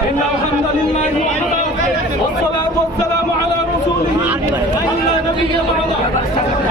إن الحمد لله وحده والصلاة والسلام على رسوله لا نبي بعده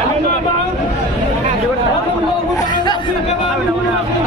أما بعد قال الله تعالى في كلامه وأنكم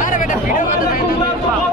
لا تقاتلون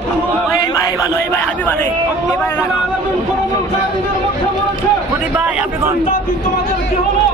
তোমাদের কি হলো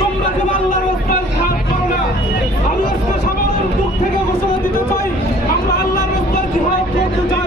তোমরা যে আল্লাহর রাস্তায় জিহাদ করো না আমি আজকে সবার বুক থেকে ঘোষণা দিতে চাই আমরা আল্লাহর রাস্তায় জিহাদ করতে চাই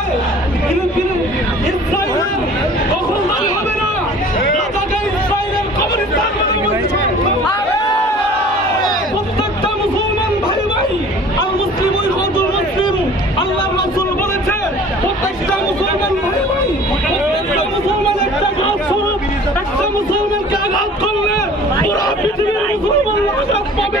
মুসলমানকে আঘাত করলে পুরো পৃথিবীর মুসলমান আঘাত পাবে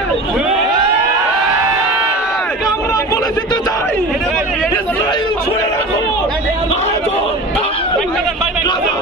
আমরা বলে দিতে চাই ইসরায়েল ছুড়ে রাখো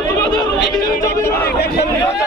তোমাদের অধীনে যাবে না